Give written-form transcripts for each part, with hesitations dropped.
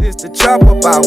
This the chopper power.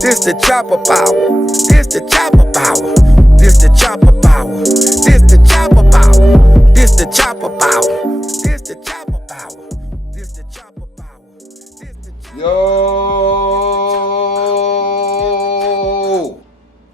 This the chopper power. This the chopper power. This the chopper power. This the chopper power. This the chopper power. This the chopper power. This the chopper power. This the chopper. Yo,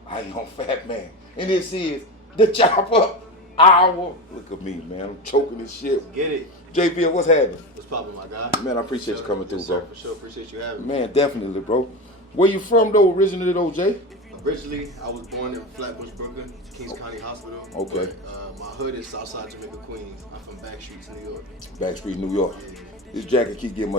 I know Fattman, and this is the chopper hour. Look at me, man. I'm choking this shit. Get it. JVILLE, what's happening? What's poppin', my guy? Man, I appreciate you coming through, bro. For sure, appreciate you having me. Man, definitely, bro. Where you from, though, originally, though, Jay? Originally, I was born in Flatbush, Brooklyn, Kings County Hospital. Okay. But, my hood is Southside Jamaica, Queens. I'm from Backstreets, New York. Backstreet, New York. Yeah. This jacket keep getting my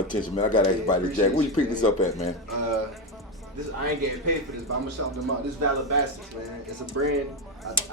attention, man. I gotta ask about this jacket. Where you pick this up at, man? I ain't getting paid for this, but I'm gonna shout them out. This Calabasas, man. It's a brand.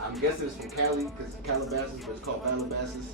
I'm guessing it's from Cali, because it's Calabasas, but it's called Calabasas.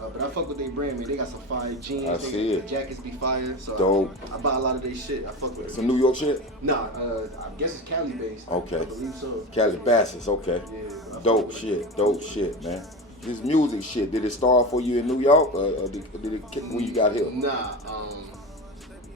But I fuck with their brand, man. They got some fire jeans. I see it. The jackets be fire. So Dope. I buy a lot of their shit. I fuck with it. Some New York shit? Nah, I guess it's Cali based. Okay. I believe so. Calabasas, okay. Yeah, Dope shit, man. This music shit, did it start for you in New York, or did it kick when you got here? Nah,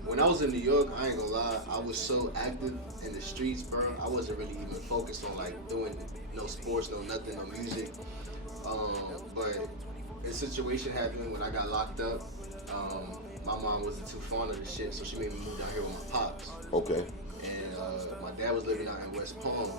when I was in New York, I ain't gonna lie, I was so active in the streets, bro. I wasn't really even focused on like doing no sports, no nothing, no music. But a situation happened when I got locked up. My mom wasn't too fond of the shit, so she made me move down here with my pops. Okay. And my dad was living out in West Palm.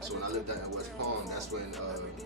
So when I lived out in West Palm, that's when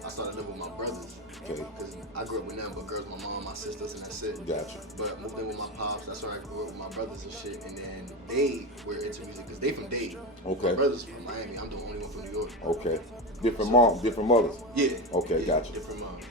I started living with my brothers. Okay. Because I grew up with them, but girls, my mom, my sisters, and that's it. Gotcha. But moved in with my pops. That's where I grew up with my brothers and shit. And then they were into music because they from Dade. Okay. My brothers from Miami. I'm the only one from New York. Okay. Different moms, different mothers. Yeah. Okay, yeah, gotcha. Different moms.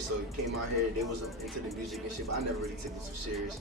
So came out here. They was into the music and shit, but I never really took it too serious.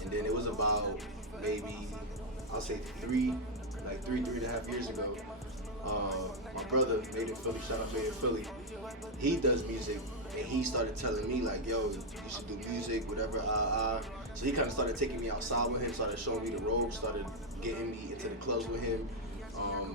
And then it was about maybe I'll say three and a half years ago. My brother, Made in Philly, shout out Made in Philly, he does music, and he started telling me like, yo, you should do music, whatever, So he kind of started taking me outside with him, started showing me the ropes, started getting me into the clubs with him.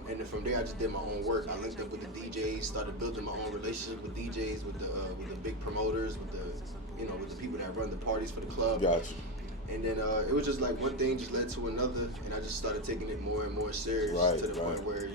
And then from there, I just did my own work. I linked up with the DJs, started building my own relationship with DJs, with the big promoters, with the people that run the parties for the club. Gotcha. And then it was just like one thing just led to another, and I just started taking it more and more serious to the point where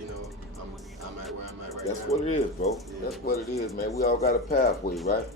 I'm at where I'm at right now. That's what it is, bro. Yeah. That's what it is, man. We all got a pathway, right?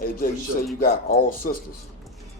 Hey, Jay, you sure. say you got all sisters.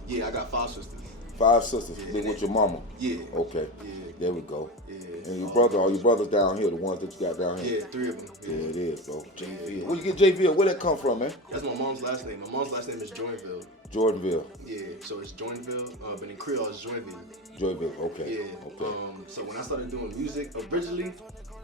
Yeah, I got 5 sisters. 5 sisters. Yeah, Live with your mama. Yeah. Okay. Yeah. There we go. Yeah. And your brother, all your brothers down here, the ones that you got down here. Yeah, 3 of them. Yeah, it is, bro. JVILLE. Yeah. Where you get JVILLE? Where that come from, man? That's my mom's last name. My mom's last name is Joinville. Jordanville. Yeah, so it's Joinville, but in Creole it's Joinville. Joinville, okay. Yeah. Okay. So when I started doing music, originally,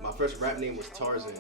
my first rap name was Tarzan.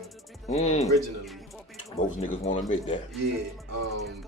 Most Originally. niggas won't admit that. Yeah.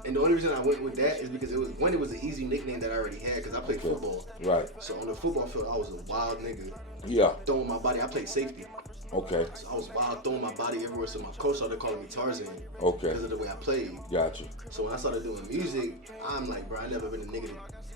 And the only reason I went with that is because it was an easy nickname that I already had because I played football. Right. So on the football field, I was a wild nigga. Yeah. Throwing my body. I played safety. Okay. So I was wild, throwing my body everywhere. So my coach started calling me Tarzan. Okay. Because of the way I played. Gotcha. So when I started doing music, I'm like, bro, I never been a nigga to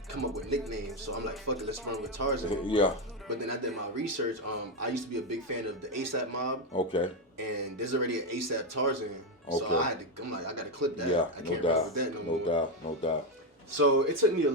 come up with nicknames. So I'm like, fuck it, let's run with Tarzan. Yeah. But then I did my research. I used to be a big fan of the ASAP mob. Okay. And there's already an ASAP Tarzan. Okay. So I'm like, I gotta clip that. Yeah, I can't run with that no more. No doubt. So it took me it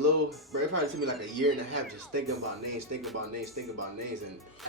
probably took me like a year and a half just thinking about names. And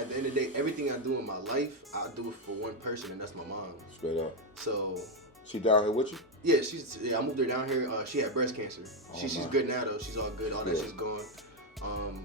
at the end of the day, everything I do in my life, I do it for one person, and that's my mom. Straight up. So She down here with you? yeah, I moved her down here. She had breast cancer. She's good now though. She's all good. All that shit's gone.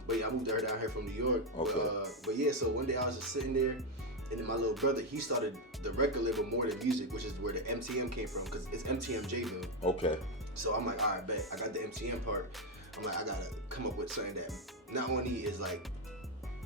But yeah, I moved her down here from New York. Okay. But yeah, so one day I was just sitting there, and then my little brother, he started the record label More Than Music, which is where the MTM came from, because it's MTMJVILLE. Okay. So I'm like, all right, bet. I got the MTM part. I'm like, I gotta come up with something that not only is like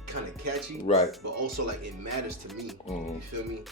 kind of catchy, right, but also like it matters to me. Mm-hmm. You feel me?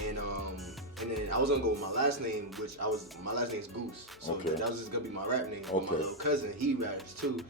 And then I was gonna go with my last name, my last name's Goose. So that was just gonna be my rap name. Okay. My little cousin, he raps too.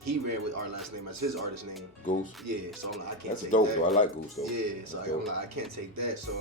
He ran with our last name as his artist name. Goose. Yeah. So I'm like, I can't That's take dope that. though. I like Goose though. Yeah. So I'm like, I can't take that. So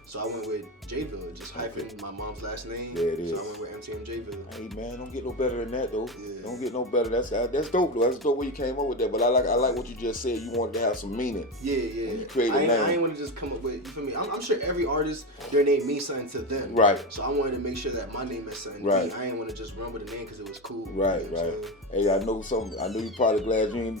So I went with JVILLE, just hyping my mom's last name. Yeah, it is. So I went with MTMJVILLE. Hey man, don't get no better than that though. Yeah. Don't get no better. That's dope though. That's dope where you came up with that. But I like what you just said. You wanted to have some meaning. Yeah, yeah. When you create a name. I ain't want to just come up with, you feel me? I'm sure every artist, their name means something to them. Right. So I wanted to make sure that my name meant something. Right. I ain't want to just run with the name because it was cool. Right, you know what I'm right. saying? Hey, I know you probably glad you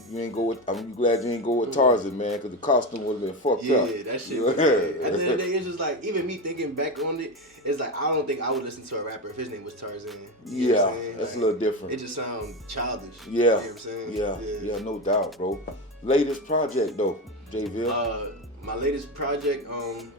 ain't go with. I'm glad you ain't go with Tarzan, man, because the costume would have been fucked up. Yeah, that shit was bad. At the end of the day, it's just like, even me thinking back on it, it's like, I don't think I would listen to a rapper if his name was Tarzan. You know what I'm saying? That's like, a little different. It just sounds childish. Yeah, You know what I'm saying? yeah, no doubt, bro. Latest project though, JVILLE. My latest project,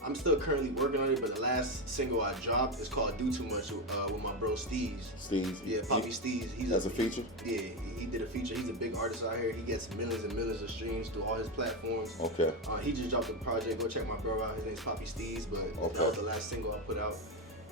I'm still currently working on it, but the last single I dropped is called Do Too Much with my bro Steez. Steez. Yeah, Poppy Steez. That's a feature? Yeah, he did a feature. He's a big artist out here. He gets millions and millions of streams through all his platforms. Okay. He just dropped a project. Go check my bro out. His name's Poppy Steez, but that was the last single I put out.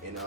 And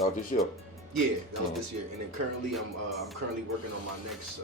Out this year? Yeah, that was this year. And then currently, I'm currently working on my next,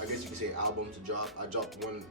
I guess you could say, album to drop. I dropped one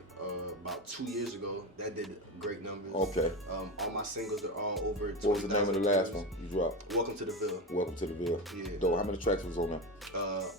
about 2 years ago. That did great numbers. Okay. All my singles are all over 20,000. What was the name of the last one you dropped? Welcome to the Ville. Welcome to the Ville. Yeah. Though, how many tracks was on there?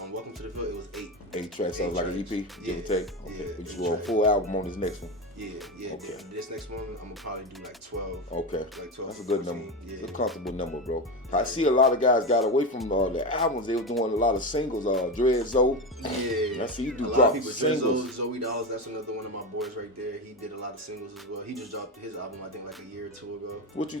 On Welcome to the Ville, it was 8. 8 tracks. Sounds like an EP, give Yeah. or take. Okay. Yeah, We just 8 go a tracks. full album on this next one. Yeah. Okay. This next one, I'm gonna probably do like 12. Okay. Like 12. That's a good 14. number. Yeah. It's a comfortable number, bro. I see a lot of guys got away from the albums. They were doing a lot of singles. Dread Zoe. Yeah. I see you do a lot drop of people. singles. Zoe Dollars, that's another one of my boys right there. He did a lot of singles as well. He just dropped his album, I think, like a year or two ago. What you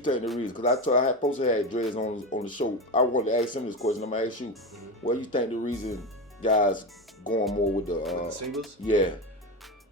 think the reason? Because I had posted had Dreads on the show. I wanted to ask him this question. I'm gonna ask you. What do you think the reason guys going more with The singles? Yeah.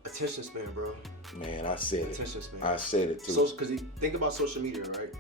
Attention span, bro. Man, I said it. Attention span. I said it too. So, because think about social media, right?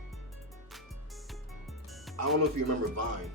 I don't know if you remember Vine.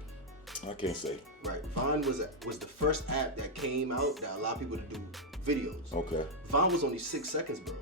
I can't say. Right. Vine was the first app that came out that allowed people to do videos. Okay. Vine was only 6 seconds, bro.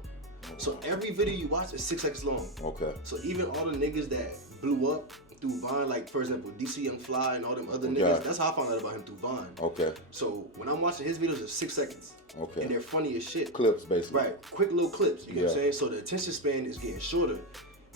So every video you watch is 6 seconds long. Okay. So even all the niggas that blew up through Vine, like for example, DC Young Fly and all them other niggas, that's how I found out about him, through Vine. Okay. So when I'm watching his videos, it's 6 seconds. Okay. And they're funny as shit. Clips, basically. Right. Quick little clips. You know what I'm saying? So the attention span is getting shorter.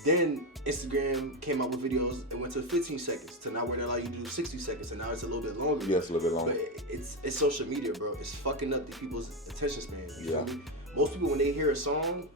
Then Instagram came out with videos and went to 15 seconds to now where they allow you to do 60 seconds, and now it's a little bit longer. Yes, a little bit longer. But it's social media, bro. It's fucking up the people's attention span. You Yeah. feel me? Most people, when they hear a song,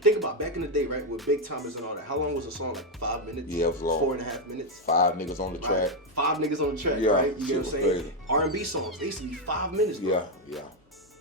think about back in the day, right, with big timers and all that. How long was a song? Like 5 minutes? Yeah, it was long. 4.5 minutes. 5 niggas on the track. Right? 5 niggas on the track, Yeah, right? You shit get what I'm was saying? crazy. R&B songs, they used to be 5 minutes, bro. Yeah.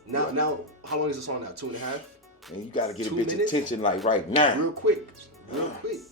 Now, how long is the song now? 2.5? And you gotta get a 2 bitch minutes? attention like right now. Real quick.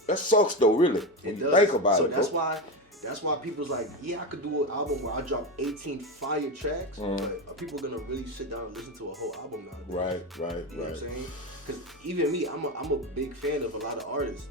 That sucks though, really. When It you does. think about so it, that's bro. why people's like, yeah, I could do an album where I drop 18 fire tracks, but are people gonna really sit down and listen to a whole album now? Right. You know what I'm saying? Because even me, I'm a big fan of a lot of artists.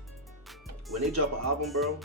When they drop an album, bro,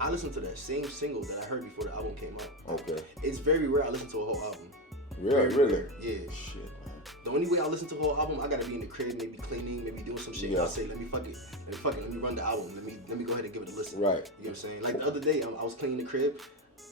I listen to that same single that I heard before the album came out. Okay. It's very rare I listen to a whole album. Really? Rare. Yeah. Shit, man. The only way I listen to a whole album, I gotta be in the crib, maybe cleaning, maybe doing some shit. Yeah. I'll say, let me run the album. Let me go ahead and give it a listen. Right. You know what I'm saying? Like the other day, I was cleaning the crib.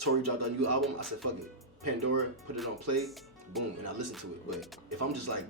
Tory dropped a new album. I said, fuck it. Pandora, put it on play, boom, and I listened to it. But if I'm just like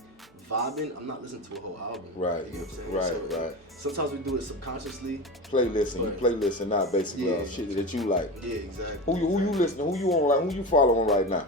vibing, I'm not listening to a whole album. Right. You know what I'm saying? Right. Sometimes we do it subconsciously. Playlist and you Right. playlist and not basically Yeah. shit that you like. Yeah, exactly. Who you listening? Who you on? Like who you following right now?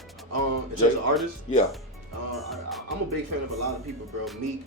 In terms of artists, Yeah. I'm a big fan of a lot of people, bro. Meek.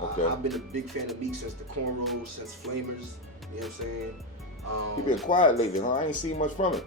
Okay. I've been a big fan of Meek since the Cornrows, since Flamers. You know what I'm saying? He been quiet lately, huh? I ain't seen much from him.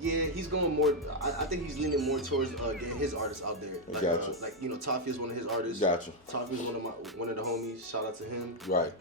Yeah, he's going more. I think he's leaning more towards getting his artists out there. Like, Gotcha. Like Toffee is one of his artists. Gotcha. Toffee is one of the homies. Shout out to him. Right.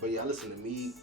But yeah, I listen to Meek.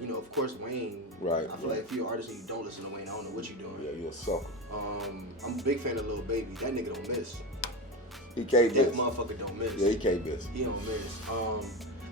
You know, of course, Wayne. Right. I feel like if you're an artist and you don't listen to Wayne, I don't know what you're doing. Yeah, you a sucker. I'm a big fan of Lil Baby. That nigga don't miss. He can't That miss. motherfucker don't miss. Yeah, he can't miss. He don't miss.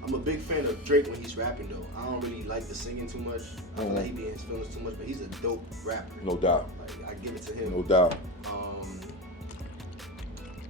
I'm a big fan of Drake when he's rapping though. I don't really like the singing too much. I feel like he be in his feelings too much, but he's a dope rapper. No doubt. Like I give it to him. No doubt.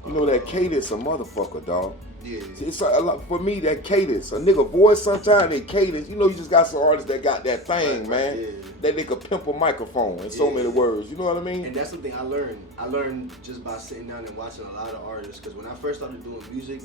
You know that cadence a motherfucker, dog. Yeah. It's a lot for me. That cadence, a nigga voice sometimes and cadence. You know, you just got some artists that got that thing, Right, man. yeah. That they could pimp a microphone in so many words. You know what I mean? And that's something I learned. I learned just by sitting down and watching a lot of artists. Because when I first started doing music,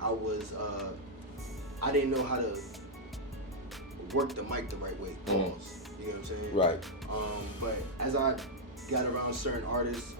I didn't know how to work the mic the right way. Pause. You know what I'm saying? Right. But as I got around certain artists,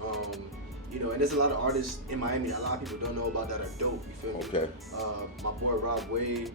you know, and there's a lot of artists in Miami that a lot of people don't know about that are dope. You feel me? Okay. My boy Rob Wade,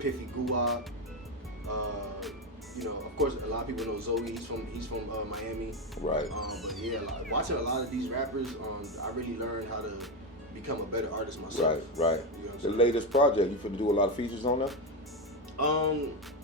Piffy Gua. You know, of course, a lot of people know Zoe. He's from Miami. Right. But yeah, like, watching a lot of these rappers, I really learned how to become a better artist myself. Right. You know what I'm The saying? latest project, you finna do a lot of features on that?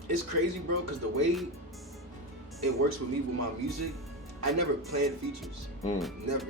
It's crazy, bro, because the way it works with me with my music, I never plan features. Never.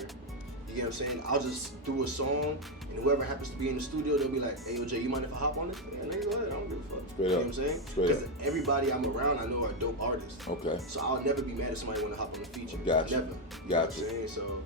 You get what I'm saying? I'll just do a song, and whoever happens to be in the studio, they'll be like, "Hey, OJ, you mind if I hop on it?" Yeah, nigga, go ahead. I don't give a fuck. Straight You know up. what I'm saying? Straight Because up. everybody I'm around, I know are dope artists. Okay. So I'll never be mad if somebody want to hop on the feature. Gotcha. Never. You know what Gotcha. I'm saying? So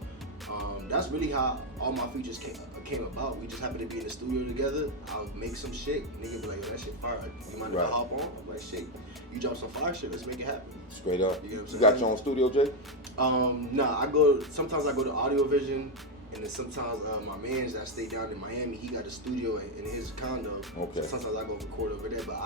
that's really how all my features came about. We just happened to be in the studio together. I'll make some shit. Nigga be like, "Yo, that shit fire. You mind if Right. I hop on?" I'm like, "Shit, you drop some fire shit. Let's make it happen." Straight up. You know what I'm You got saying? your own studio, Jay? Nah, sometimes I go to Audio Vision, and then sometimes my man's that stay down in Miami, he got a studio in his condo. Okay. So sometimes I go record over there, but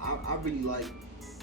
I really like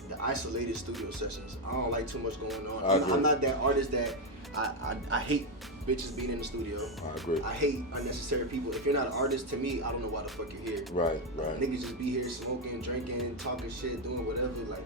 the isolated studio sessions. I don't like too much going on. I agree. I'm not that artist that I hate bitches being in the studio. I agree. I hate unnecessary people. If you're not an artist, to me, I don't know why the fuck you're here. Right. Niggas just be here smoking, drinking, talking shit, doing whatever. Like,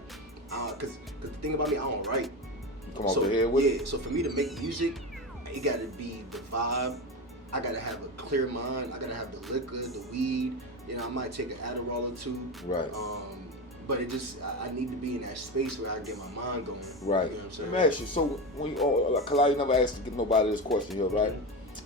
cause the thing about me, I don't write. You come off the head with it? Yeah, so for me to make music, it gotta be the vibe. I gotta have a clear mind. I gotta have the liquor, the weed. You know, I might take an Adderall or two. Right. But it just, I need to be in that space where I get my mind going. Right. You know what I'm saying? Let me ask you, so when you, cause I never asked to get nobody this question here, right?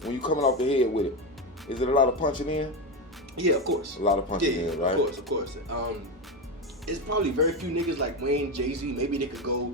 When you coming off the head with it, is it a lot of punching in? Yeah, of course. A lot of punching in, right? Of course. It's probably very few niggas like Wayne, Jay-Z, maybe they could go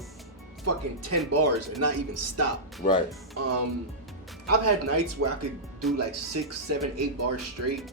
fucking 10 bars and not even stop. Right. I've had nights where I could do like 6, 7, 8 bars straight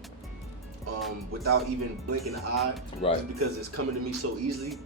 without even blinking an eye. Right. Just because it's coming to me so easily,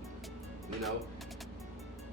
you know.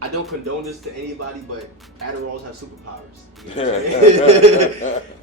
I don't condone this to anybody, but Adderalls have superpowers. You know what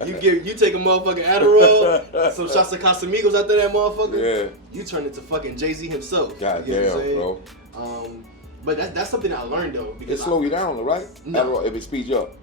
I'm saying? you take a motherfucking Adderall, some shots of Casamigos after that motherfucker, Yeah. you turn into fucking Jay-Z himself. God You know what I'm damn, saying? bro. But that's something I learned though. It Because slow you down, though, right? No. Adderall, if it speeds you up.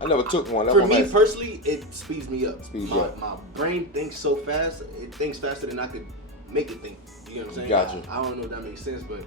I never took one. That's for what me I'm asking. personally, it speeds me up. Speeds you up. My brain thinks so fast, it thinks faster than I could make it think. You know what I'm saying? Gotcha. I don't know if that makes sense, but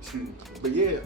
excuse me. But yeah,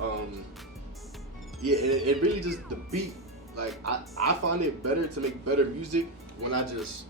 it really just the beat. Like I find it better to make better music when I just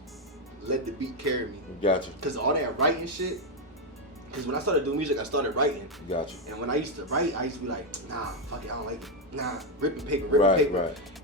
let the beat carry me. Gotcha. Cause all that writing shit. Cause when I started doing music, I started writing. Gotcha. And when I used to write, I used to be like, nah, fuck it, I don't like it. Nah, ripping paper. Right.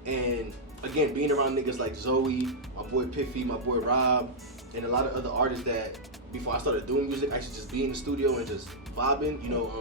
And again, being around niggas like Zoe, my boy Piffy, my boy Rob, and a lot of other artists that before I started doing music, I used to just be in the studio and just vibing, you know.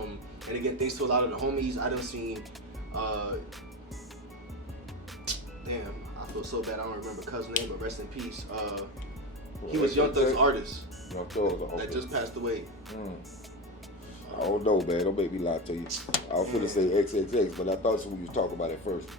And again, thanks to a lot of the homies, I done seen. Damn, I feel so bad. I don't remember Cuz name, but rest in peace. He was Young Thug's artist Young Thug, okay. that just passed away. I don't know, man. Don't make me lie to you. I was gonna say XXX, but I thought that's what we was talking about at first.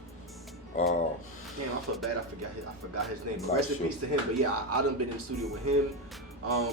Damn, I feel bad. I forgot his name. But Not rest in sure. peace to him. But yeah, I done been in the studio with him.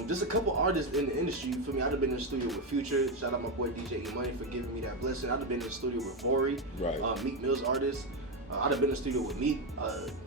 Just a couple artists in the industry. For me, I done been in the studio with Future. Shout out my boy DJ E Money for giving me that blessing. I done been in the studio with Vori, Right. Meek Mill's artist. I done been in the studio with Meek.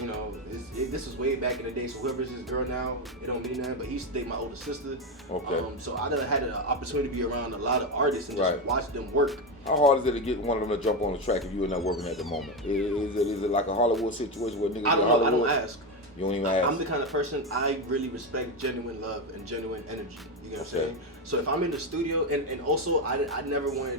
You know, this was way back in the day. So whoever's his girl now, it don't mean nothing. But he used to date my older sister. Okay. So I done had an opportunity to be around a lot of artists and just Right. watch them work. How hard is it to get one of them to jump on the track if you're not working at the moment? Is it like a Hollywood situation where niggas I in don't know. I Hollywood? don't ask. You don't even ask. I'm the kind of person, I really respect genuine love and genuine energy. You know what I'm Okay. saying? So if I'm in the studio, and also I never wanted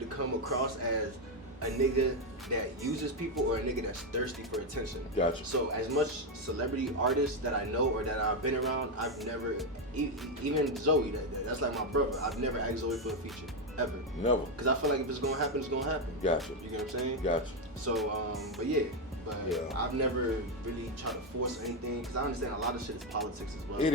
to come across as a nigga that uses people or a nigga that's thirsty for attention. Gotcha. So as much celebrity artists that I know or that I've been around, I've never, even Zoe, that's like my brother, I've never asked Zoe for a feature, ever. Never. Because I feel like if it's gonna happen, it's gonna happen. Gotcha. You get what I'm saying? Gotcha. So, but yeah. But Yeah. I've never really tried to force anything because I understand a lot of shit is politics as well. It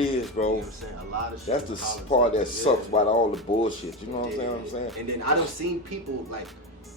is, bro. You know what I'm saying? A lot of shit That's the is politics. part that sucks Yeah. about all the bullshit. You know what Yeah. I'm saying? And then I done seen people like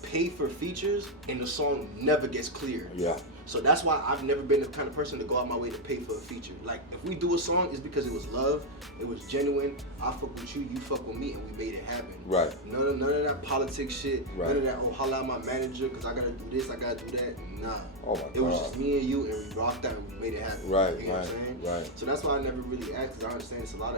pay for features and the song never gets clear. Yeah. So that's why I've never been the kind of person to go out my way to pay for a feature. Like, if we do a song, it's because it was love, it was genuine. I fuck with you, you fuck with me, and we made it happen. Right. None of that politics shit. Right. None of that, oh, holla at my manager because I gotta do this, I gotta do that. Nah. Oh my God. It was just me and you, and we rocked out and we made it happen. Right, you know right, what I'm saying? right. So that's why I never really asked, because I understand it's a lot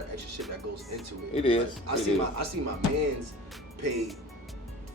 of extra shit that goes into it. It is. Like, I see my man's paid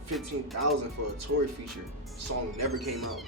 $15,000 for a Tory feature. Song never came out.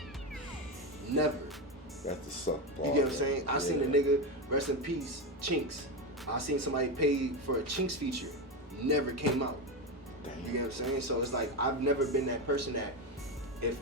Never. That's the suck. You get what I'm saying? I seen a nigga, rest in peace, Chinks. I seen somebody pay for a Chinks feature. Never came out. Damn. You get what I'm saying? So it's like, I've never been that person that if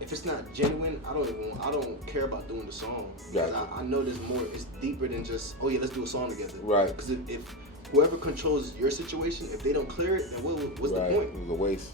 it's not genuine, I don't care about doing the song. Because I know there's more, it's deeper than just, oh yeah, let's do a song together. Right. Because if whoever controls your situation, if they don't clear it, then what's the point? It was a waste.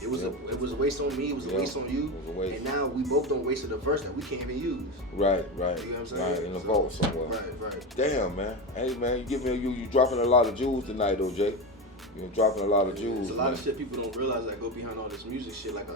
It was a waste on me, it was a waste on you. It was a waste. And now we both don't waste the verse that we can't even use. Right. You know what I'm saying? Right, in the vault somewhere. Right. Damn, man. Hey, man, you dropping a lot of jewels tonight, though, Jay. You're dropping a lot of jewels. There's a lot of shit people don't realize that go behind all this music shit. Like,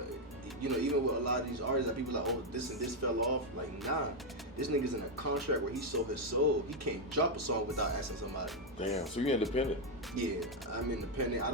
even with a lot of these artists that people like, oh, this and this fell off. Like, nah. This nigga's in a contract where he sold his soul. He can't drop a song without asking somebody. Damn, so you're independent? Yeah, I'm independent.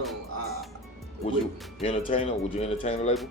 Would you entertain a label?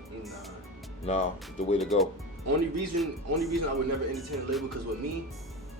Nah, it's the way to go. Only reason I would never entertain a label, because with me,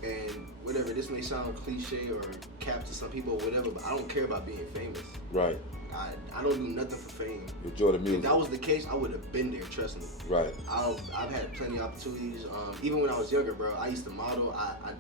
and whatever, this may sound cliche or cap to some people or whatever, but I don't care about being famous. Right. I don't do nothing for fame. Enjoy the music. If that was the case, I would have been there, trust me. Right. I've had plenty of opportunities. Even when I was younger, bro, I used to model.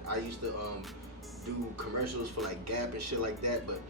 I used to do commercials for like Gap and shit like that, but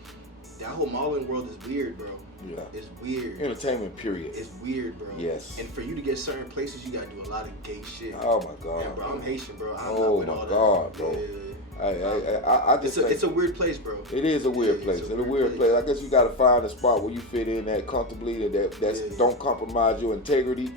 that whole modeling world is weird, bro. Yeah. It's weird. Entertainment, period. It's weird, bro. Yes. And for you to get certain places, you gotta do a lot of gay shit. Oh my God. Yeah, bro, I'm Haitian, bro. I'm Oh not with my all God, that. bro. Yeah. I just it's a weird place, bro. It is a weird place. It's a weird place. I guess you got to find a spot where you fit in that comfortably, that don't compromise your integrity,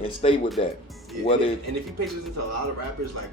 and stay with that. Yeah, and if you pay attention to a lot of rappers like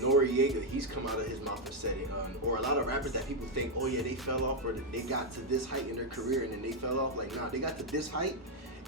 Noriega, he's come out of his mouth and said it. Or a lot of rappers that people think, oh yeah, they fell off, or they got to this height in their career and then they fell off. Like, nah, they got to this height,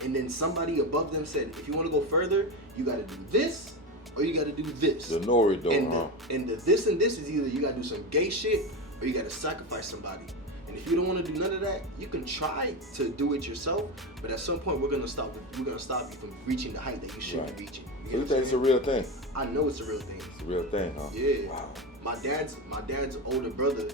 and then somebody above them said, if you want to go further, you got to do this, or you got to do this. The Nori though, and the this and this is either you got to do some gay shit, or you got to sacrifice somebody. And if you don't want to do none of that, you can try to do it yourself, but at some point we're gonna stop you from reaching the height that you should be reaching. So you think it's a real thing? I know it's a real thing. It's a real thing, huh? Yeah. Wow. My dad's older brother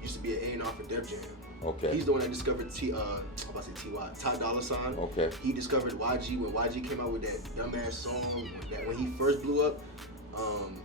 used to be an A&R for Def Jam. Okay. He's the one that discovered Ty Dolla $ign. Okay. He discovered YG when YG came out with that dumbass song when he first blew up.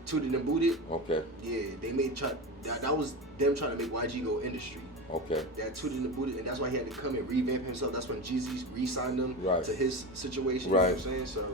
Tooted and Booted. Okay. Yeah, they made that was them trying to make YG go industry. Okay. That Tooted and Booted, and that's why he had to come and revamp himself. That's when Jeezy re-signed him to his situation. Right. You know what I'm saying? So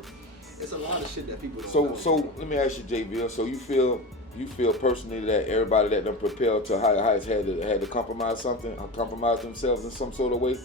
it's a lot of shit that people don't know. So let me ask you, JVille. So you feel personally that everybody that done propelled to higher heights had to compromise something, compromise themselves in some sort of way,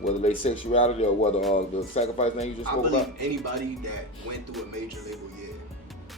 whether they sexuality or whether the sacrifice thing you just spoke about? I believe anybody that went through a major label, yeah.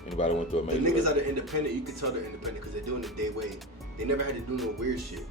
Anybody went through a major label? The niggas label? that are independent, you can tell they're independent because they're doing it their way. They never had to do no weird shit.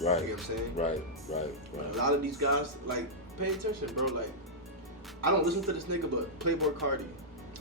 Right. You know what I'm saying? Right. A lot of these guys, like, pay attention, bro. Like, I don't listen to this nigga, but Playboy Cardi.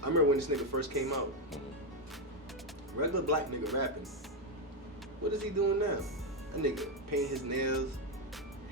I remember when this nigga first came out. Regular black nigga rapping. What is he doing now? That nigga painting his nails,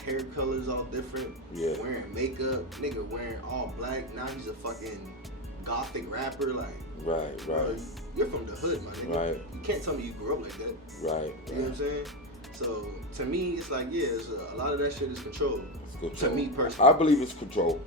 hair colors all different, wearing makeup, nigga wearing all black. Now he's a fucking gothic rapper. Like, right. Bro, you're from the hood, my nigga. Right. You can't tell me you grew up like that. Right. You know what I'm saying? So to me, it's like, it's a lot of that shit is control. To me personally, I believe it's control.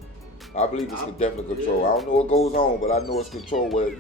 I believe it's definitely control. I don't know what goes on, but I know it's control where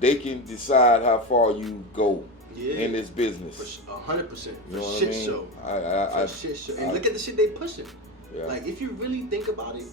they can decide how far you go in this business. 100%. You know for what shit I mean? show. Shit show. And look at the shit they pushing. Yeah. Like, if you really think about it,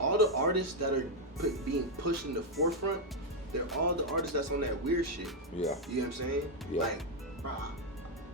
all the artists that are being pushed in the forefront, they're all the artists that's on that weird shit. Yeah. You know what I'm saying? Yeah. Like, bro,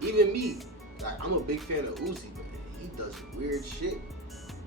even me, like, I'm a big fan of Uzi, but he does weird shit.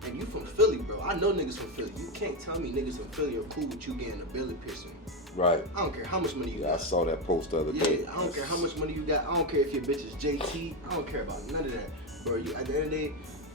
And you from Philly, bro. I know niggas from Philly. You can't tell me niggas from Philly are cool with you getting a belly piercing. Right. I don't care how much money you got. I saw that post the other day. I don't care how much money you got. I don't care if your bitch is JT. I don't care about none of that. Bro, at the end of the day,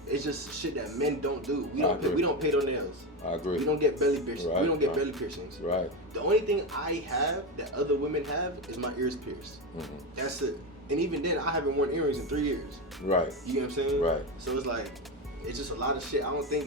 It's just shit that men don't do. We don't paint our nails. I agree. We don't get belly piercings. Right, We don't get right. belly piercings. Right. The only thing I have that other women have is my ears pierced. Mm-hmm. That's it. And even then, I haven't worn earrings in 3 years. Right. You know what I'm saying? Right. So it's like, it's just a lot of shit. I don't think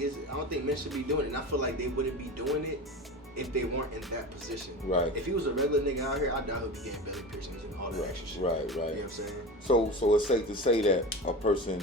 men should be doing it. And I feel like they wouldn't be doing it if they weren't in that position. Right. If he was a regular nigga out here, I doubt he'd be getting belly piercings and all that extra shit. Right. You know what I'm saying? So it's safe to say that a person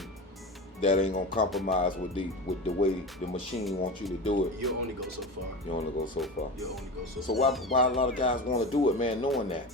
that ain't gonna compromise with the way the machine wants you to do it. You'll only go so far. You'll only go so far. You'll only go so So far. why a lot of guys want to do it, man, knowing that?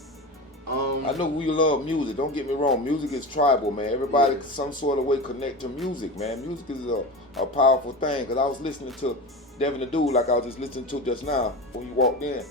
I know we love music. Don't get me wrong. Music is tribal, man. Everybody some sort of way connect to music, man. Music is a powerful thing. Cause I was listening to Devin the Dude, like I was just listening to just now when you walked in,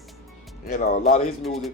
and a lot of his music,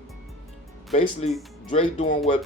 basically Dre doing what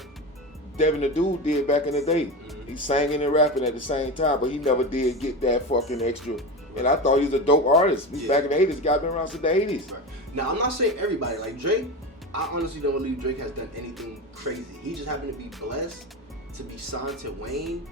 Devin the Dude did back in the day. He's singing and rapping at the same time, but he never did get that fucking extra. And I thought he was a dope artist. He's back in the 80s. The guy been around since the 80s. Right. Now, I'm not saying everybody. Like Drake, I honestly don't believe Drake has done anything crazy. He just happened to be blessed to be signed to Wayne.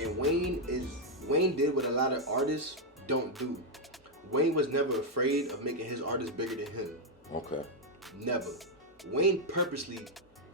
And Wayne did what a lot of artists don't do. Wayne was never afraid of making his artists bigger than him. Okay. Never. Wayne purposely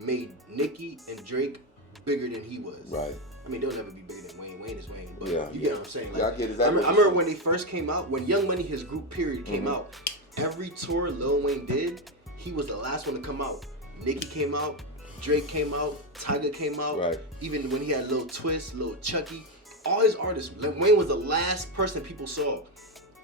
made Nicki and Drake bigger than he was. Right. I mean, they'll never be bigger than Wayne. Wayne is Wayne. But Yeah, you get what I'm saying? Like, I get exactly I what you're remember saying. when they first came out, when Young Money, his group period, came out, every tour Lil Wayne did, he was the last one to come out. Nicki came out, Drake came out, Tyga came out. Right. Even when he had Lil Twist, Lil Chucky, all his artists, Wayne was the last person people saw.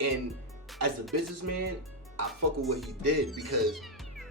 And as a businessman, I fuck with what he did because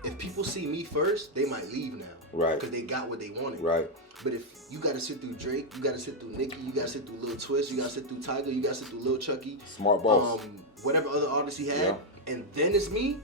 if people see me first, they might leave now. Right. Because they got what they wanted. Right. But if you gotta sit through Drake, you gotta sit through Nicki, you gotta sit through Lil Twist, you gotta sit through Tyga, you gotta sit through Lil Chucky. Smart boss. Whatever other artists he had, and then it's me,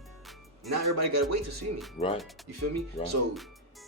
not everybody gotta wait to see me. Right. You feel me? Right. So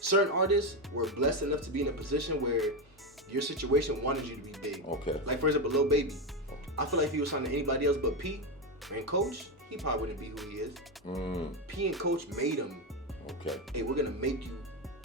certain artists were blessed enough to be in a position where your situation wanted you to be big. Okay. Like for example, Lil Baby. I feel like if he was signed to anybody else but P and Coach, he probably wouldn't be who he is. P and Coach made him. Okay. Hey, we're gonna put you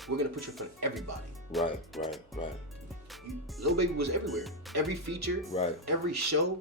in front of everybody. Right. Lil Baby was everywhere. Every feature, Right. every show,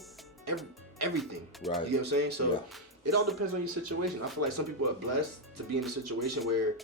everything. Right. You know what I'm saying? So Yeah. it all depends on your situation. I feel like some people are blessed to be in a situation where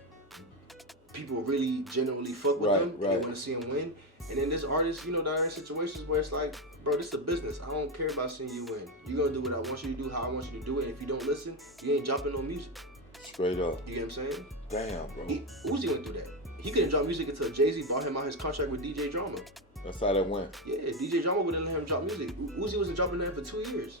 people really genuinely fuck with Right, them and right. they want to see them win. And then there's artists, that are in situations where it's like, bro, this is a business. I don't care about seeing you win. You're going to do what I want you to do, how I want you to do it. And if you don't listen, you ain't dropping no music. Straight up. You get what I'm saying? Damn, bro. Uzi went through that. He couldn't drop music until Jay-Z bought him out his contract with DJ Drama. That's how that went. Yeah, DJ Drama wouldn't let him drop music. Uzi wasn't dropping that for 2 years.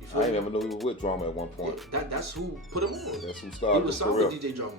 You feel I ain't me? never knew he was with Drama at one point. Yeah, that's who put him on. That's who He started was his signed career. with DJ Drama.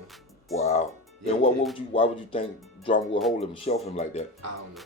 Wow. Yeah, And yeah. why would you think Drama would hold him, shelf him like that? I don't know.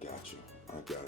I got you.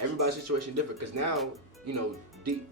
Everybody's situation different because now,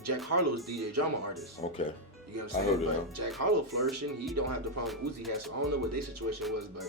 Jack Harlow's DJ Drama artist. Okay. You know what I I'm heard saying? it, But Jack Harlow flourishing, he don't have the problem Uzi has. So I don't know what their situation was, but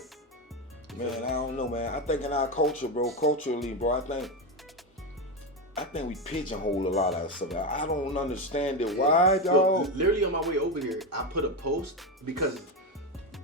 Man, I don't know, man. I think in our culture, bro, culturally, bro, I think we pigeonhole a lot of stuff. I don't understand it. Why, Yo, dog? literally on my way over here, I put a post because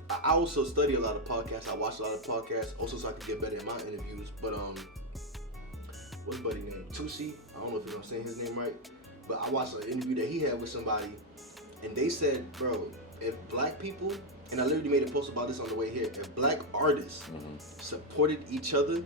I also study a lot of podcasts. I watch a lot of podcasts also so I can get better in my interviews. But what's buddy name? Tusi. I don't know if I'm saying his name right, but I watched an interview that he had with somebody, and they said, bro, if black people, and I literally made a post about this on the way here, if black artists supported each other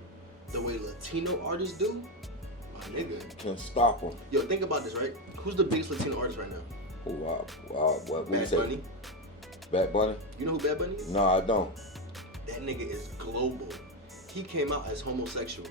the way Latino artists do, my nigga. Can't stop him. Yo, think about this, right? Who's the biggest Latino artist right now? Oh, wow. What you Bad say? Bunny. Bad Bunny? You know who Bad Bunny is? No, I don't. That nigga is global. He came out as homosexual.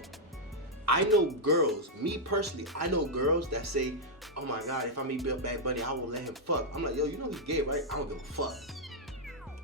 I know girls, me personally, I know girls that say, oh my God, if I meet Bad Bunny, I will let him fuck. I'm like, yo, you know he's gay, right? I don't give a fuck.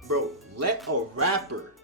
Bro, let a rapper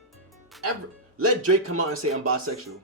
let Drake come out and say I'm bisexual.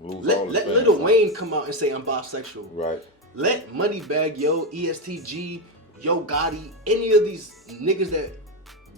Let Lil Wayne come out and say I'm bisexual. Right. Let Moneybagg, Yo, ESTG, Yo Gotti, any of these niggas that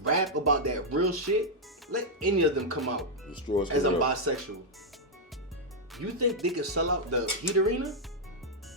rap about that real shit, let any of them come out Destroy his as I'm career. bisexual. You think they can sell out the Heat Arena?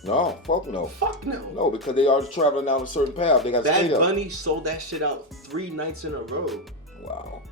No, fuck no. Fuck no. No, because they already traveling down a certain path. They got to stay Bad there. Bunny sold that shit out 3 nights in a row. Wow.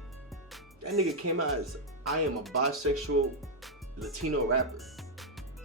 That nigga came out as, I am a bisexual Latino rapper.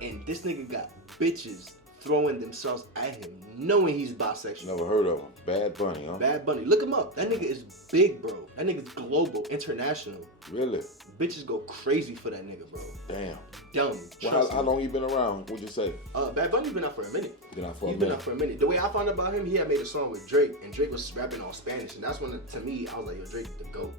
And this nigga got bitches throwing themselves at him, knowing he's bisexual. Never heard of him. Bad Bunny, huh? Bad Bunny. Look him up. That nigga is big, bro. That nigga's global, international. Really? Bitches go crazy for that nigga, bro. Damn. Dumb. Well, how long you been around? What'd you say? Bad Bunny's been out for a minute. Been out for a He's been out for a minute. The way I found out about him, he had made a song with Drake, and Drake was rapping all Spanish, and that's when, to me, I was like, yo, Drake the GOAT.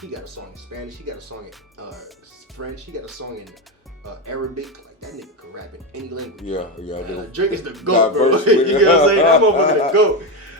He got a song in Spanish. He got a song in French. He got a song in Arabic. Like, that nigga can rap in any language. Yeah. Drake is the GOAT, bro. You know what I'm saying? That motherfucker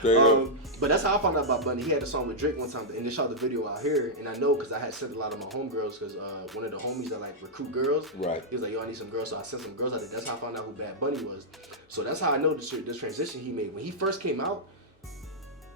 the GOAT. But that's how I found out about Bunny. He had a song with Drake one time, and they shot the video out here. And I know because I had sent a lot of my homegirls, because one of the homies that like recruit girls, right? He was like, yo, I need some girls, so I sent some girls out there. That's how I found out who Bad Bunny was. So that's how I know this transition he made. When he first came out,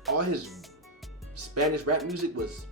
all his Spanish rap music was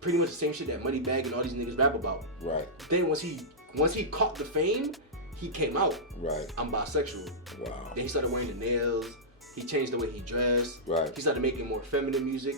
pretty much the same shit that Moneybagg and all these niggas rap about. Right. Then once he caught the fame, he came out. Right. I'm bisexual. Wow. Then he started wearing the nails. He changed the way he dressed. Right. He started making more feminine music.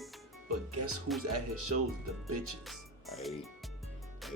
But guess who's at his shows? The bitches. Right.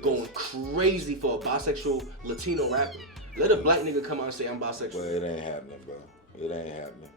Going crazy for a bisexual Latino rapper. Let a black nigga come out and say I'm bisexual. Well, it ain't happening, bro. It ain't happening.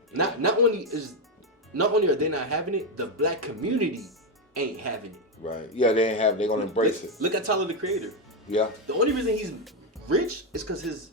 Not only are they not having it, the black community ain't having it. Right. Yeah, they ain't having. They're gonna embrace it. Look at Tyler the Creator. Yeah. The only reason he's rich is because his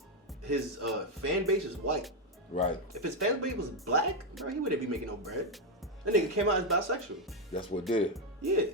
fan base is white. Right. If his fan base was black, bro, he wouldn't be making no bread. That nigga came out as bisexual. That's what did it. Yeah.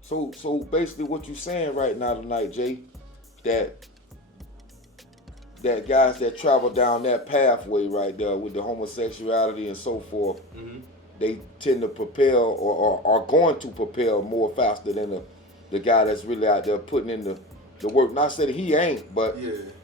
So basically, what you saying right now tonight, Jay, that guys that travel down that pathway right there with the homosexuality and so forth, they tend to propel or are going to propel more faster than the guy that's really out there putting in the work. Not saying he ain't, but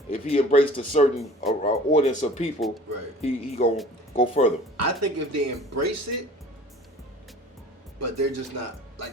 if he embraced a certain audience of people, right, he gonna go further. I think if they embrace it, but they're just not like.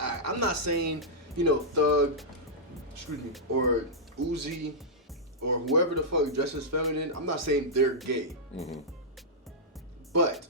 I'm not saying Thug, or Uzi, or whoever the fuck dresses feminine. I'm not saying they're gay, but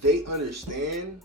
they understand.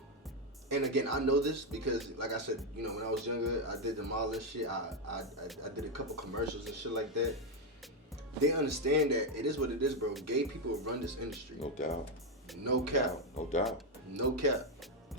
And again, I know this because, like I said, when I was younger, I did the modeling shit. I did a couple commercials and shit like that. They understand that it is what it is, bro. Gay people run this industry. No doubt. No cap. No doubt. No cap.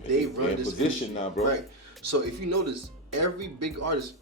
They run this position industry now, bro. Right. So if you notice, every big artist,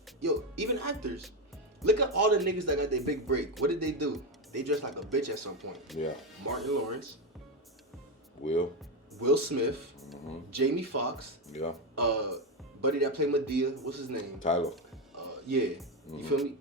even actors, look at all the niggas that got their big break. What did they do? They dressed like a bitch at some point. Yeah. Martin Lawrence. Will Smith. Jamie Foxx. Yeah. Buddy that played Medea. What's his name? Tyler. Yeah. You feel me?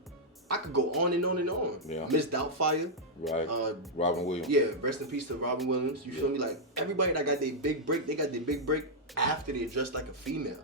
I could go on and on and on. Yeah. Miss Doubtfire. Right. Robin Williams. Yeah. Rest in peace to Robin Williams. You feel me? Like everybody that got their big break, they got their big break after they dressed like a female.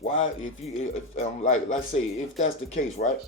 Why, let's say if that's the case, right?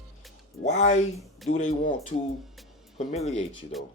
Why do they want to humiliate you though?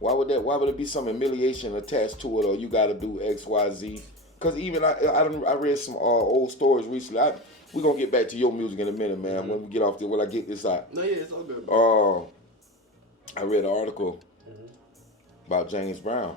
Why would it be some humiliation attached to it, or you got to do X, Y, Z? Because even I read some old stories recently. We're gonna get back to your music in a minute, man. When we get off there, when I get this out. No, yeah, it's all good. Bro. I read an article about James Brown.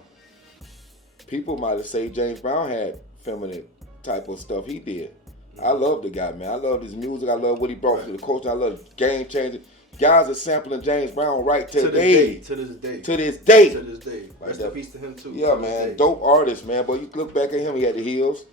People might have said James Brown had feminine type of stuff he did. I love the guy, man. I love his music. I love what he brought to the culture. I love Game Changer. Guys are sampling James Brown right today. To this day. Like Rest in peace to him too. Yeah, man. Dope artist, man. But you look back at him, he had the heels,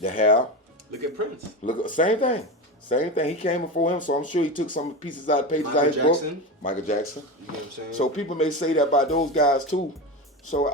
the hair. Look at Prince. Same thing. He came before him, so I'm sure he took some pages out of his book. Michael Jackson. You know what I'm saying? So people may say that about those guys too. So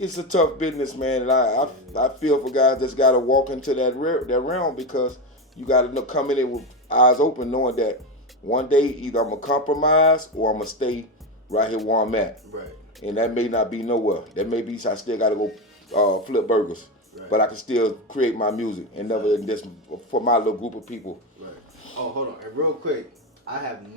it's a tough business, man. And I feel for guys that's got to walk into that realm, because you got to come in with eyes open, knowing that one day either I'm going to compromise or I'm going to stay right here where I'm at. Right. And that may not be nowhere. That may be I still got to go flip burgers. Right. But I can still create my music and never just for my little group of people. Right. Oh, hold on. And real quick, I have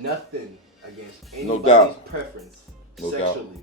nothing against anybody's preference sexually.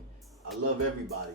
I love everybody.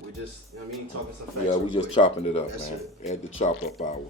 We just, talking some facts. Yeah, we just chopping it up, that's man. At the chop up hour.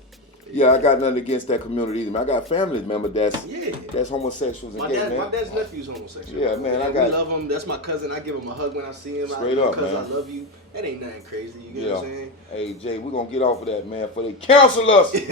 Yeah, I got nothing against that community either, man. I got family members that's homosexuals and gay, man. My dad's nephew's homosexual. Yeah, man. We love him. That's my cousin. I give him a hug when I see him. Straight up, man. I love you. That ain't nothing crazy. You get what I'm saying? Hey, Jay, we're going to get off of that, man, for they counsel us. Facts.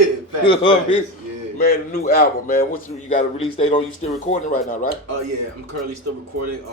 Yeah. Man, the new album, man. You got a release date on? You still recording right now, right? Yeah, I'm currently still recording.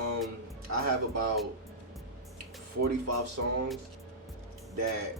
I have about 45 songs that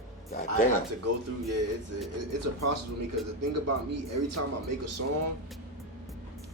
I have to go through. Yeah, it's a process with me because the thing about me, every time I make a song,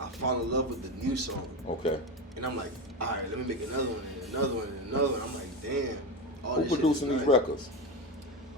I fall in love with the new song. Okay. And I'm like, all right, let me make another one and another one and another one. I'm like, damn. Who producing these records?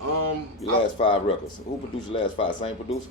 Your last 5 records. Who produced your last 5? Same producer?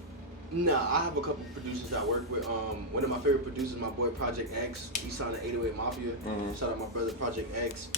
Nah, I have a couple producers I work with. One of my favorite producers, my boy Project X. He signed to 808 Mafia. Shout out my brother Project X.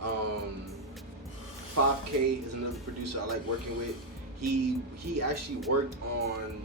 5K is another producer I like working with. He actually worked on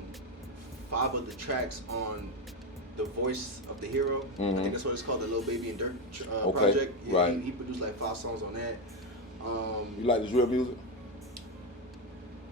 5 of the tracks on The Voice of the Hero. I think that's what it's called, the Lil Baby and Durk project. Yeah, right. He produced like 5 songs on that. You like the drill music?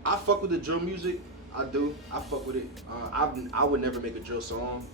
I fuck with the drill music. I do. I fuck with it. I would never make a drill song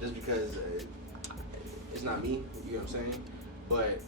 just because it's not me. You know what I'm saying? But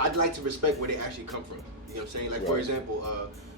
I'd like to respect where they actually come from. You know what I'm saying? Like, for example,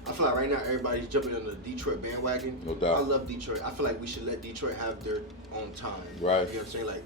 I feel like right now everybody's jumping on the Detroit bandwagon. No doubt. I love Detroit. I feel like we should let Detroit have their own time. Right. You know what I'm saying? Like,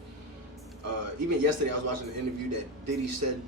even yesterday I was watching an interview that Diddy said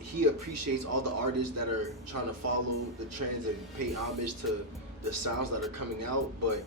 he appreciates all the artists that are trying to follow the trends and pay homage to the sounds that are coming out, but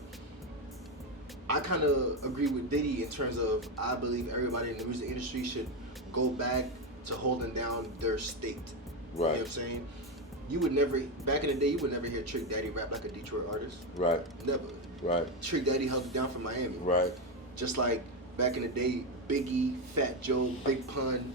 I kind of agree with Diddy in terms of I believe everybody in the music industry should go back to holding down their state. Right. You know what I'm saying? You would never, back in the day, you would never hear Trick Daddy rap like a Detroit artist. Right. Never. Right. Trick Daddy held it down from Miami. Right. Just like back in the day, Biggie, Fat Joe, Big Pun,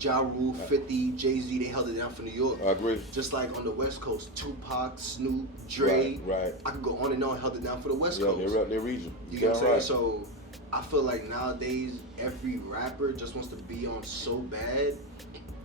Ja Rule, 50, Jay-Z, they held it down for New York. I agree. Just like on the West Coast, Tupac, Snoop, Dre. Right. I could go on and on, held it down for the West Yeah, Coast. their region. You get what I'm saying? So I feel like nowadays every rapper just wants to be on so bad,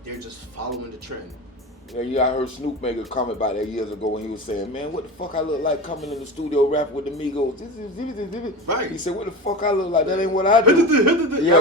they're just following the trend. Yeah, I heard Snoop make a comment about that years ago when he was saying, man, what the fuck I look like coming in the studio rapping with the Migos? Right. He said, what the fuck I look like? That ain't what I do. Yeah,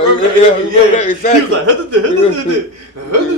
Exactly.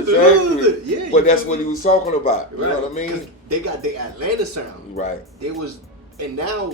Exactly. Yeah, but that's what he was talking about. You know what I mean? They got their Atlanta sound. Right. And now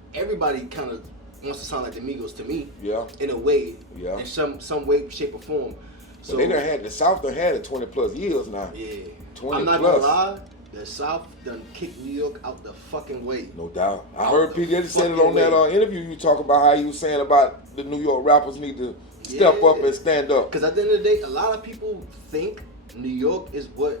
everybody kind of wants to sound like the Migos to me. Yeah. In a way. Yeah. In some way, shape, or form. So they done had the South done had it 20 plus years now. Yeah. 20 I'm not plus. gonna lie, the South done kicked New York out the fucking way. No doubt. I heard P. Diddy said it on that interview you talk about how he was saying about the New York rappers need to step up and stand up. Because at the end of the day, a lot of people think New York is more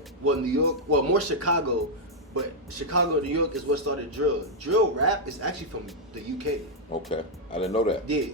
Chicago, but Chicago and New York is what started drill. Drill rap is actually from the UK. Okay, I didn't know that. Yeah,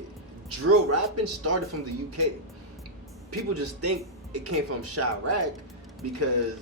drill rapping started from the UK. People just think it came from Chirac because,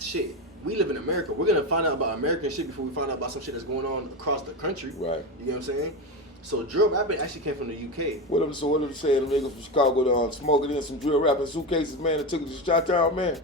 shit, we live in America. We're going to find out about American shit before we find out about some shit that's going on across the country. Right. You know what I'm saying? So drill rapping actually came from the UK. What if they saying the niggas from Chicago smoking in some drill rapping suitcases, man, and took it to Chi-Town, man?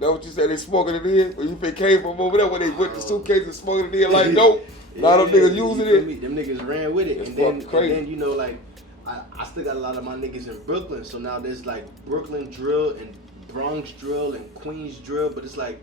That what you said? They smoking it in? Or you think came from over there when they put the suitcase and smoking it in like dope? A lot of niggas using it. Them niggas ran with it. It's And then crazy. you know, like, I still got a lot of my niggas in Brooklyn. So now there's like Brooklyn drill and Bronx drill and Queens drill. But it's like,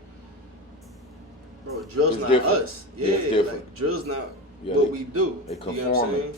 bro, drill's not different. us. Yeah, Yeah, it's different. like drill's not what we do. They You know what I'm saying?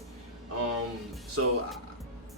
So,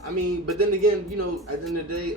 I mean, but then again, you know, at the end of the day,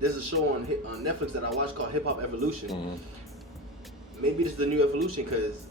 there's a show on Netflix that I watch called Hip Hop Evolution. Mm-hmm. Maybe this is the new evolution because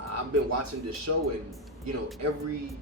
I've been watching this show and, you know, every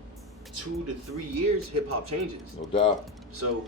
2 to 3 years, hip hop changes. No doubt. So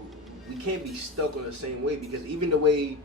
we can't be stuck on the same way because even the way,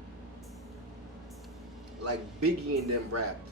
like Biggie and them rapped,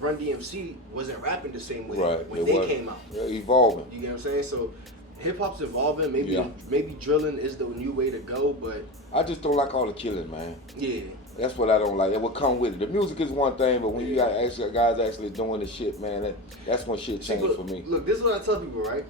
Run DMC wasn't rapping the same way when they came out. Yeah, evolving. You get what I'm saying? So hip hop's evolving. Maybe drilling is the new way to go, but I just don't like all the killing, man. Yeah. That's what I don't like. It will come with it. The music is one thing, but when you got guys actually doing the shit, man, that's when shit changes for me. Look, this is what I tell people, right?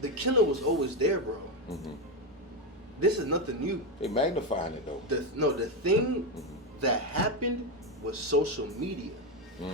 The killing was always there, bro. Mm-hmm. This is nothing new. They magnifying it though. The thing that happened was social media.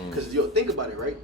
Because think about it, right?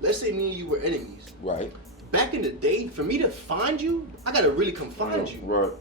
Let's say me and you were enemies. Right. Back in the day, for me to find you, I gotta really come find you. Right.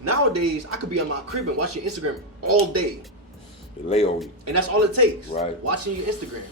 Nowadays, I could be on my crib and watching Instagram all day. They lay on you. And that's all it takes. Right. Watching your Instagram.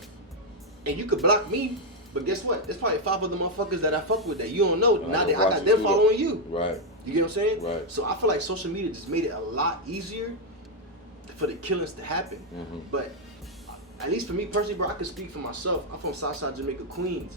And you could block me, But guess what? There's probably 5 other motherfuckers that I fuck with that you don't know. Now that I got you them do following that. you. Right. You get what I'm saying? Right. So I feel like social media just made it a lot easier for the killings to happen. Mm-hmm. But at least for me personally, bro, I can speak for myself. I'm from Southside Jamaica, Queens.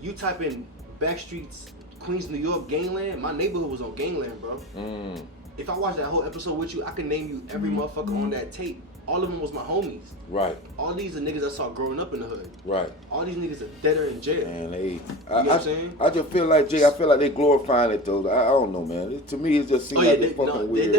You type in Backstreets, Queens, New York, Gangland, my neighborhood was on Gangland, bro. Mm. If I watched that whole episode with you, I can name you every motherfucker on that tape. All of them was my homies. Right. All these are niggas I saw growing up in the hood. Right. All these niggas are dead or in jail. Man, they, You know what I'm saying? I just feel like Jay. I feel like they glorifying it though. I don't know, man. To me, it just seems like they fucking weird,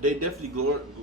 they definitely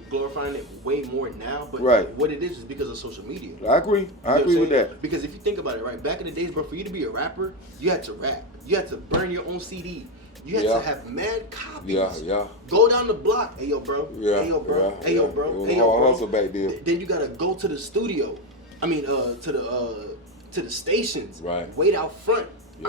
glorifying it way more now. But Right. what it is because of social media. I agree. I agree with that. Because if you think about it, right, back in the days, bro, for you to be a rapper, you had to rap. You had to burn your own CD. You had to have mad copies. Yeah. Go down the block. Hey, yo, bro. Yeah. Hey, yo, bro. Yeah. Hey, yo, Yeah. bro. It was Hey, a yo, hard bro. hustle back then. Then you gotta go to the studio. I mean, to the stations. Right. Wait out front. Yeah.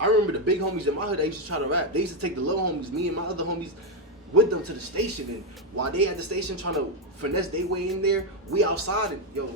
I remember the big homies in my hood that used to try to rap. They used to take the little homies, me and my other homies, with them to the station. And while they at the station trying to finesse their way in there, we outside and yo,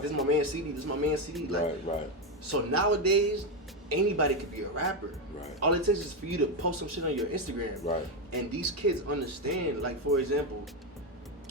this is my man's CD. This is my man's CD. Like, Right. So nowadays, anybody could be a rapper. Right. All it takes is for you to post some shit on your Instagram. Right. And these kids understand. Like, for example,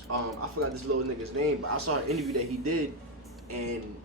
I forgot this little nigga's name, but I saw an interview that he did, and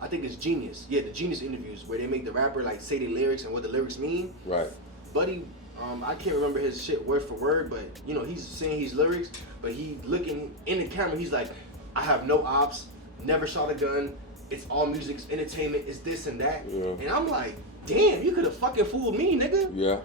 I think it's Genius. Yeah, the Genius interviews where they make the rapper like say the lyrics and what the lyrics mean. Right. Buddy, I can't remember his shit word for word, but you know he's saying his lyrics, but he looking in the camera. He's like, I have no ops, never shot a gun. It's all music, it's entertainment, it's this and that. Yeah. And I'm like, damn, you could have fucking fooled me, nigga. Yeah.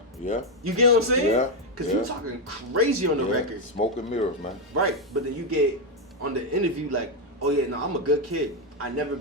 You get what I'm saying? Yeah. Because you talking crazy on the record. Smoke and mirrors, man. Right, but then you get on the interview like, oh yeah, no, I'm a good kid. I never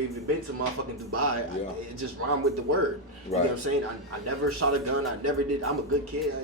even been to motherfucking Dubai. Yeah. It just rhymed with the word. You know what I'm saying? I never shot a gun. I never did. I'm a good kid.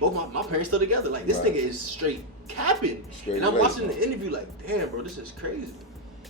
Both my parents still together. Like, this nigga is straight capping. And I'm watching the interview like, damn, bro, this is crazy.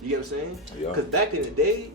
You get what I'm saying? Yeah. Because back in the day,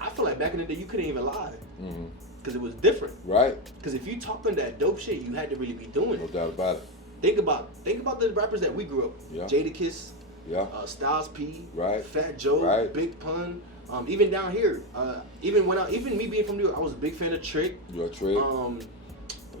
I feel like back in the day, you couldn't even lie. Mm-hmm. Because it was different. Right. Because if you talking that dope shit, you had to really be doing No it. doubt about it. Think about the rappers that we grew up. Yeah. Jadakiss, Yeah. Styles P, Right. Fat Joe, Right. Big Pun. Even down here, even me being from New York, I was a big fan of Trick. Your trick.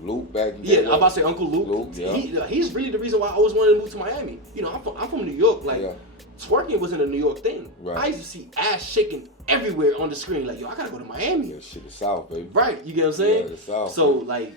Luke back in the Yeah, day. I'm about to say Uncle Luke. He's really the reason why I always wanted to move to Miami. You know, I'm from New York. Like, twerking wasn't a New York thing. Right. I used to see ass shaking everywhere on the screen. Like, yo, I gotta go to Miami. That shit is South, baby. Right, you get what I'm saying? Yeah, the South. So, baby. like,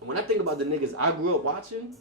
when I think about the niggas I grew up watching,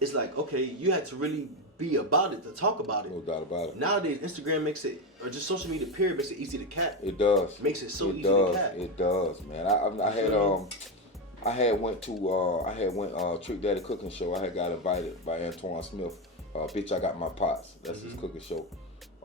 it's like, okay, you had to really be about it to talk about it. No doubt about it. Nowadays, Instagram makes it, or just social media period, makes it easy to cap. It does. Makes it so easy to cap. It does, man. I had went Trick Daddy cooking show. I had got invited by Antoine Smith. Bitch, I got my pots. That's his cooking show.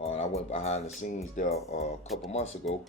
And I went behind the scenes there a couple months ago,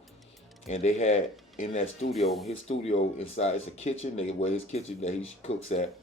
and they had in that studio, his studio inside. It's a kitchen. Where his kitchen that he cooks at,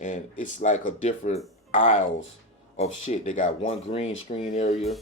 and it's like a different aisles of shit. They got one green screen area.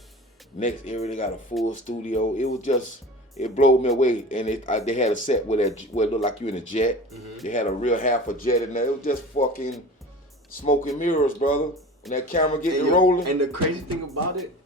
Next area they got a full studio. It was just. It blew me away, and they had a set where it looked like you in a jet. Mm-hmm. They had a real half a jet in there. It was just fucking smoke and mirrors, brother. And that camera getting rolling. And the crazy thing about it,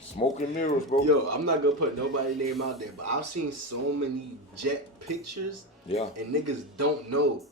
smoke and mirrors, bro. Yo, I'm not gonna put nobody's name out there, but I've seen so many jet pictures. Yeah. And niggas don't know.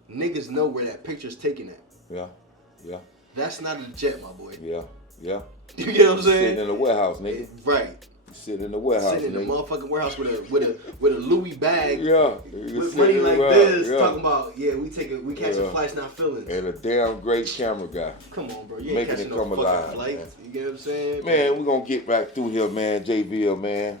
Niggas know where that picture's taken at. Yeah. That's not a jet, my boy. Yeah. You get what I'm saying? Sitting in the warehouse, nigga. Right. Sitting in the warehouse. Sitting in the motherfucking warehouse with a Louis bag. Yeah. With money like this, talking about we catching flights, not feelings. And a damn great camera guy. Come on, bro. You ain't catching no fucking flights. You get what I'm saying? Man, we're gonna get back through here, man. JVille, man.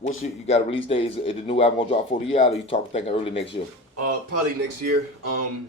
You got a release date? Is the new album gonna drop for the year, or you thinking early next year? Probably next year. I'm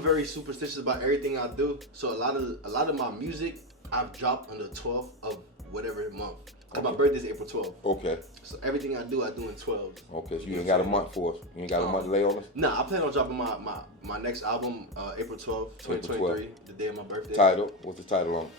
very superstitious about everything I do. So a lot of my music I've dropped on the 12th of whatever month. Cause my birthday's April 12th. Okay. So everything I do in 12. Okay, so you ain't got a month for us. You ain't got a month delay on us? Nah, I plan on dropping my next album April 12th, 2023, the day of my birthday. Title? What's the title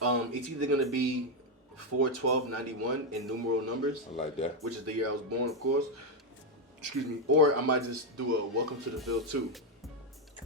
on? It's either gonna be 4/12/91 in numeral numbers. I like that. Which is the year I was born, of course. Excuse me. Or I might just do a Welcome to the Ville 2.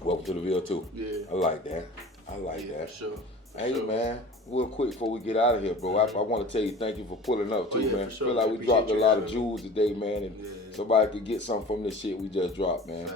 Welcome to the Ville 2. Yeah. I like that. I like that. For sure. Hey, sure. man, real quick before we get out of here, bro, I want to tell you thank you for pulling up, too, yeah, man. for sure, Feel like man. we dropped a Appreciate lot you of having me. jewels today, man, and somebody could get something from this shit we just dropped, man. Right.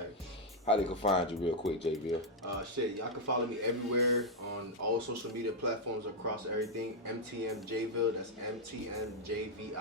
How they can find you real quick, JVille? Y'all can follow me everywhere on all social media platforms across everything. MTMJVILLE, that's MTMJVILLE.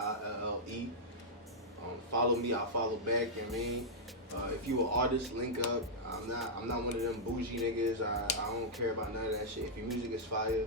Follow me, I'll follow back. I mean, if you an artist, link up. I'm not one of them bougie niggas. I don't care about none of that shit. If your music is fire,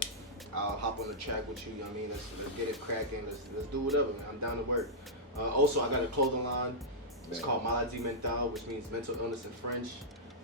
I'll hop on the track with you. You know what I mean? Let's get it cracking. Let's do whatever, man. I'm down to work. Also, I got a clothing line. It's called MTMJVILLE, which means mental illness in French.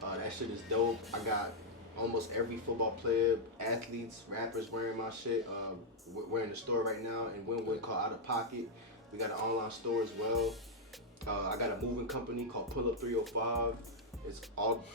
That shit is dope. I got almost every football player, athletes, rappers wearing my shit. We're in the store right now in Wynwood called Out of Pocket. We got an online store as well. I got a moving company called Pull Up 305.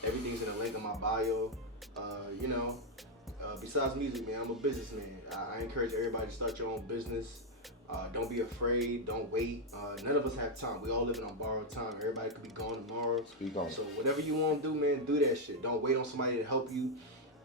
Everything's in the link in my bio. Besides music, man, I'm a businessman. I encourage everybody to start your own business. Don't be afraid. Don't wait. None of us have time. We all living on borrowed time. Everybody could be gone tomorrow. So whatever you want to do, man, do that shit. Don't wait on somebody to help you.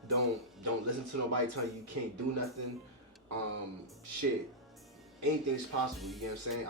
Don't listen to nobody tell you can't do nothing. Shit. Anything's possible. You get what I'm saying?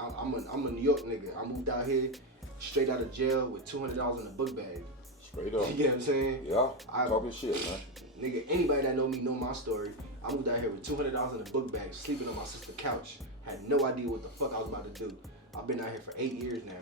I'm a New York nigga. I moved out here straight out of jail with $200 in a book bag. Straight up. You get what I'm saying? Yeah. Talking shit, man. Nigga, anybody that know me know my story. I moved out here with $200 in a book bag, sleeping on my sister's couch. Had no idea what the fuck I was about to do. I've been out here for 8 years now.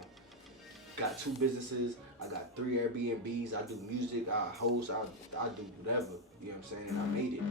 Got 2 businesses. I got 3 Airbnbs. I do music. I host. I do whatever. You know what I'm saying? And I made it.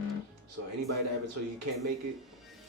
So anybody that ever told you can't make it,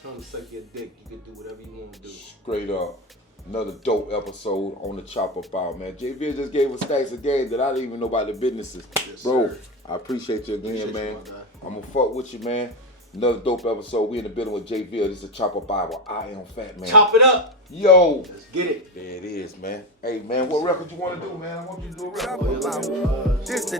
tell them to suck your dick. You can do whatever you want to do. Straight up. Another dope episode on the Chop Up Out, man. JVille just gave us stacks of game that I didn't even know about the businesses. Yes, bro, sir. I appreciate you again, Appreciate man. you, my guy. I'm going to fuck with you, man. Another dope episode. We in the building with JVille. This is a Chop Up Bible. I am Fattman. Chop it up. Yo. Let's get it. There it is, man. Hey, man, what record you want to do, man? I want you to do a record. This the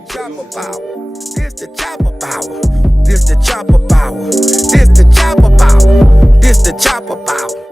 chopper power. This the chopper power. This the chopper power. This the chopper power. This the chopper power.